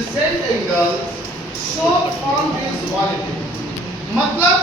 Adjacent angle so form is 180। मतलब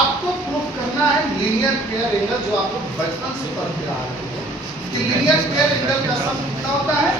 आपको prove करना है लीनियर पेयर एंगल, जो आपको बचपन से पढ़ते आ रहे हैं कि लीनियर पेयर एंगल का सम कितना होता है,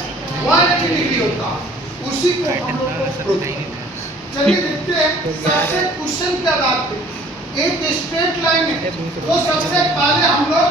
180 डिग्री होता है। उसी को हम लोग को प्रूव करना है। चलिए देखते हैं सबसे क्वेश्चन के आधार पे। एक स्ट्रेट लाइन है तो सबसे पहले हम लोग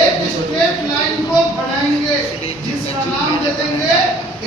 एक स्ट्रेट लाइन को बनाएंगे जिसका नाम दे देंगे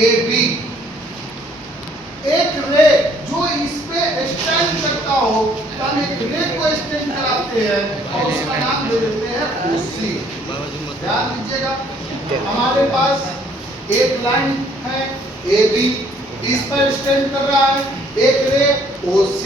AB। एक रे जो इस पे स्टैंड करता हो, तो हम एक रे को स्टैंड कराते हैं और उसका नाम दे देते हैं OC। ध्यान दीजिएगा, हमारे पास एक लाइन है AB, इस पर स्टैंड कर रहा है एक रे OC।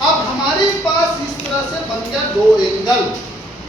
अब हमारे पास इस तरह से बन गया दो एंगल,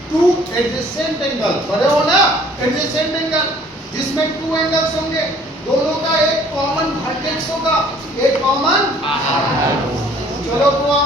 टू एडजेसेंट एंगल। बड़े हो ना, एडजेसेंट एंगल जिसमें टू एंगल्स होंगे, दोनों का एक कॉमन वर्टेक्स होगा, एक कॉमन। चलो बुआ,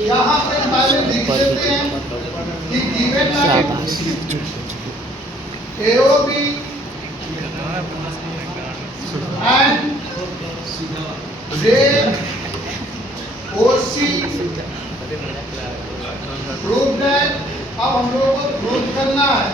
यहाँ पे पहले लिख देते हैं कि गिवन लाइन AOB एंड रे OC प्रूव दैट। अब हम लोगों को प्रूव करना है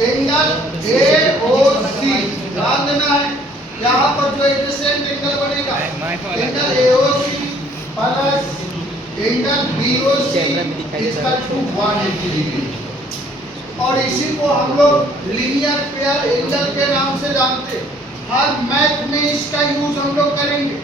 एंगल AOC। ध्यान देना है, यहाँ पर जो एडजेसेंट एंगल बनेगा angle AOC plus angle BOC equal to 180 degree. और इसी को हम लोग लीनियर पेयर एंगल के नाम से जानते हैं। हर मैथ में इसका यूज हम लोग करेंगे,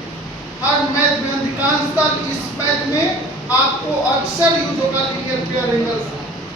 हर मैथ में, अधिकांशतः इस मैथ में आपको अक्सर यूज होगा लीनियर पेयर एंगल।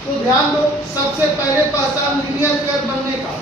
तो ध्यान दो, सबसे पहले पहचान लीनियर पेयर बनने का,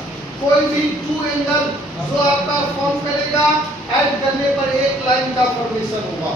कोई भी टू एंगल जो आपका फॉर्म करेगा, ऐड करने पर एक लाइन का फॉर्मेशन होगा।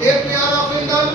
A pair of angle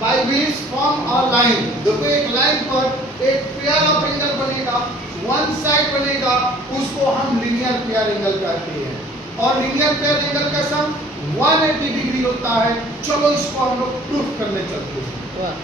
by which form a line. देखो एक लाइन पर एक पेयर ऑफ एंगल बनेगा, वन साइड बनेगा, उसको हम लीनियर पेयर एंगल कहते हैं। और लीनियर पेयर एंगल का सम 180 डिग्री होता है। चलो इसको हम लोग प्रूफ करने चलते हैं।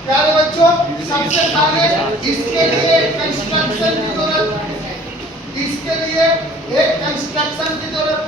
प्यारे बच्चों, सबसे पहले इसके लिए कंस्ट्रक्शन की जरूरत है, इसके लिए एक कंस्ट्रक्शन की जरूरत।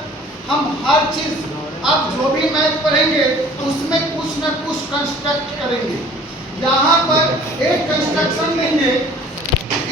हम हर चीज अब जो भी मैथ पढ़ेंगे उसमें कुछ न कुछ कंस्ट्रक्ट करेंगे। यहाँ पर एक कंस्ट्रक्शन लेंगे,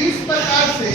इस प्रकार से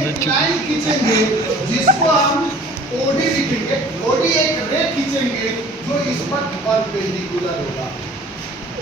एक लाइन खींचेंगे जिसको हम OD लिखेंगे। OD एक रे खींचेंगे जो इस पर परपेंडिकुलर होगा।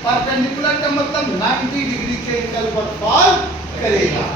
परपेंडिकुलर का मतलब 90 डिग्री के एंगल पर फॉल करेगा।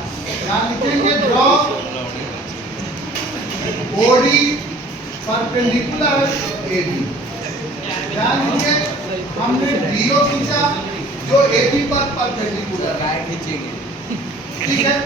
यहाँ लिखेंगे ड्रॉ OD परपेंडिकुलर AB। ध्यान दीजिए, हमने BO खींचा जो AB पर परपेंडिकुलर है। ठीक है,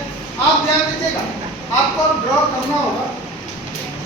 आप ध्यान दीजिएगा, आपको ड्रॉ करना होगा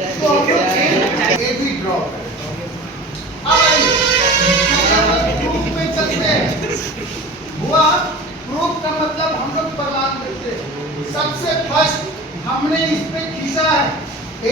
तो हम लोग AB ड्रॉ करें। अब प्रूफ में चलते हैं। हुआ प्रूफ का मतलब हम लोग प्रमाण देते हैं। सबसे फर्स्ट हमने इस पे खींचा है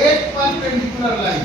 एक परपेंडिकुलर लाइन।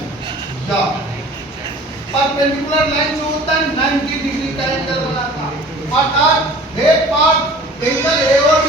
परपेंडिकुलर लाइन जो होता है 90 डिग्री का एंगल बनाता है, अर्थात एक part angle AOD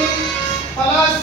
plus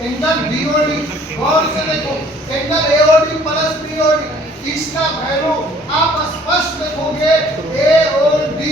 angle BOD। गौर से देखो, एंगल AOD प्लस BOD, इसका वैल्यू आप स्पष्ट देखोगे AOD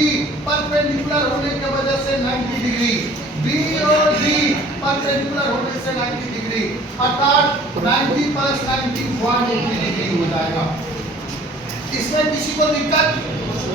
परपेंडिकुलर होने की वजह से 90 डिग्री, BOD परपेंडिकुलर होने से 90 डिग्री, अर्थात 90 प्लस 90 180 डिग्री हो जाएगा। इसमें किसी को दिक्कत?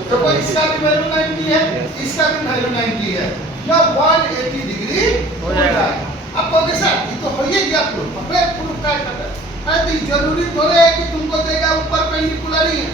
देखो इसका भी वैल्यू 90 है, इसका भी वैल्यू 90 है, यह 180 डिग्री हो जाएगा। अब कहोगे सर ये तो हो ही गया प्रूफ, अपने प्रूफ क्या करना है? अरे तो जरूरी थोड़े है कि तुमको देगा ऊपर परपेंडिकुलर ही है।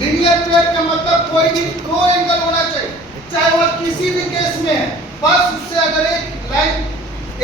लीनियर पेयर का मतलब कोई भी दो एंगल होना चाहिए, चाहे वह किसी भी केस में है। बस उससे अगर एक लाइन,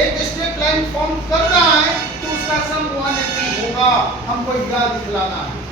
एक स्ट्रेट लाइन फॉर्म कर रहा है तो उसका सम 180 होगा। हमको याद दिलाना है।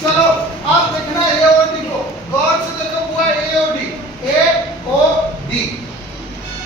चलो आप देखना AOD को, गौर से देखो हुआ AOD।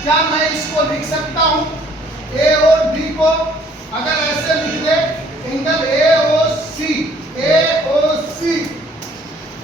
क्या मैं इसको लिख सकता हूँ? AOD को अगर ऐसे लिख दे, एंगल AOC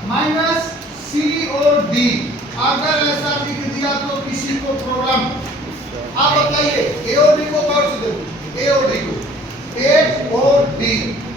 माइनस COD, अगर ऐसा लिख दिया तो किसी को प्रॉब्लम? आप बताइए, AOD को गौर से देखो, AOD को AOD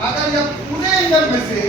अगर यह पूरे एंगल में से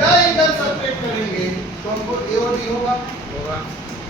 या एंगल सब्ट्रैक्ट करेंगे तो हमको AOD होगा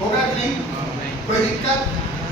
होगा कि नहीं? कोई दिक्कत?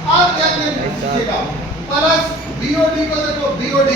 आप ध्यान दीजिएगा प्लस BOD को देखो BOD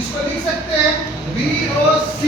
इसको लिख सकते हैं BOC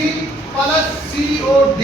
plus COD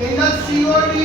angle COD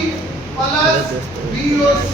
plus BOC।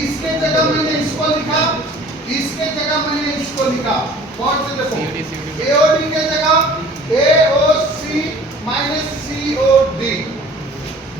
इसके जगह मैंने इसको लिखा, इसके जगह मैंने इसको लिखा। कौन से देखो AOD के जगह AOC माइनस COD,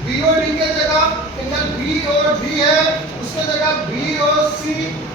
BOD के जगह एंगल BOD है उसके जगह BOC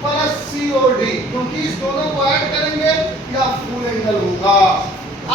प्लस COD, क्योंकि इस दोनों को ऐड करेंगे या फुल एंगल होगा।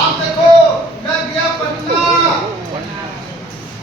आप देखो लग गया पन्ना।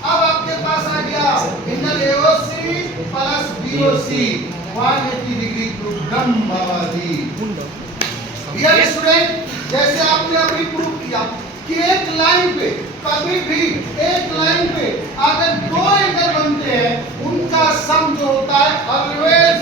अब आपके पास आ गया angle AOC plus BOC 180 degree proof बाबाजी। डियर स्टूडेंट, जैसे आपने अभी प्रूव किया कि एक लाइन पे कभी भी एक लाइन पे अगर दो एंगल बनते हैं उनका सम जो होता है ऑलवेज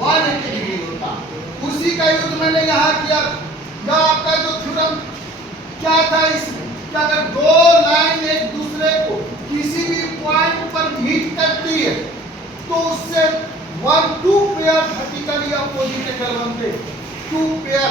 180 डिग्री होता है। उसी का यूज मैंने यहाँ किया। या आपका जो थ्योरम क्या था, इस अगर दो लाइन एक दूसरे को किसी भी पॉइंट पर मीट करती है तो उससे 2 पेयर वर्टिकली अपोजिट एंगल बनते, 2 पेयर,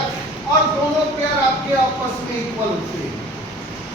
और दोनों पेयर आपके आपस में इक्वल होते हैं।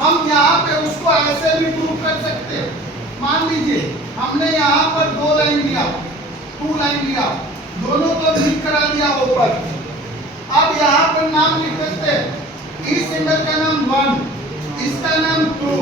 हम यहाँ पे उसको ऐसे भी प्रूव कर सकते हैं। मान लीजिए हमने यहाँ पर 2 लाइन लिया, 2 लाइन लिया, दोनों को मीट करा दिया ऊपर। अब यहाँ पर नाम लिख देते हैं, इस एंगल का नाम 1, इसका नाम 2,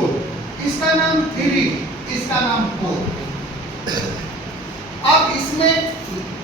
इसका नाम 3, इसका नाम 4। अब इसमें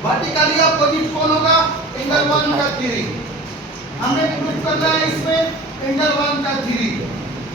वर्टिकली अपोजिट कौन होगा? एंगल 1 का 3। हमें प्रूव करना है इसमें एंगल 1 का 3,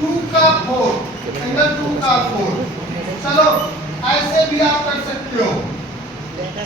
2 का 4, एंगल 2 का 4। चलो ऐसे भी आप कर सकते हो।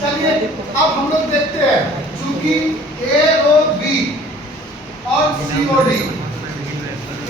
चलिए अब हम लोग देखते हैं, चूंकि AOB और COD,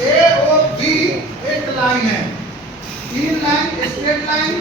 AOB एक लाइन है, 3 लाइन स्ट्रेट लाइन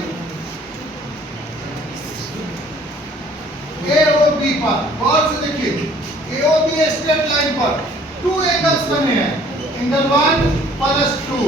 AOB पर। गौर से देखिए AOB स्ट्रेट लाइन पर 2 एंगल्स बने हैं, एंगल 1 प्लस 2।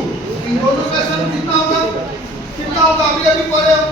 इन दोनों का सम कितना होगा? कितना होगा? अभी अभी पढ़े हो,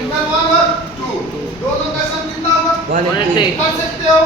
एंगल 1 और 2 दोनों का सम कितना होगा? 180 कर सकते हो।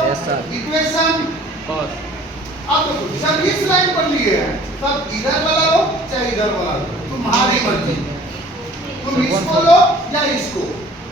इक्वेशन अब सब इस लाइन पर लिए हैं, सब इधर वाला लो चाहे इधर वाला लो, तुम्हारी मर्जी, तुम इसको लो या इसको।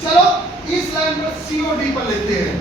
चलो इस लाइन पर COD पर लेते हैं।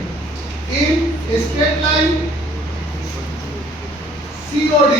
इन स्ट्रेट लाइन COD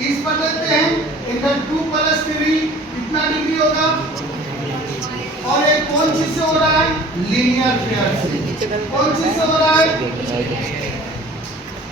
इस पर लेते हैं एंगल 2 प्लस 3 कितना डिग्री होगा? और एक कौन चीज से हो रहा है? लीनियर पेयर से। कौन चीज से हो रहा है?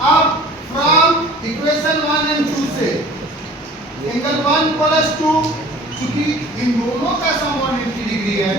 अब फ्रॉम इक्वेशन 1 एंड 2 से एंगल 1 प्लस 2, क्योंकि इन दोनों का सम 180 डिग्री है,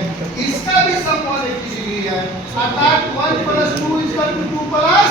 इसका भी सम 180 डिग्री है, अर्थात 1 प्लस 2 इक्वल टू 2 प्लस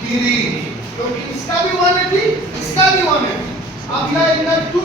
3, क्योंकि इसका भी 180 इसका भी 180। अब यह एंगल 2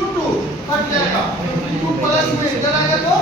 कट जाएगा, 2 प्लस में इधर आएगा तो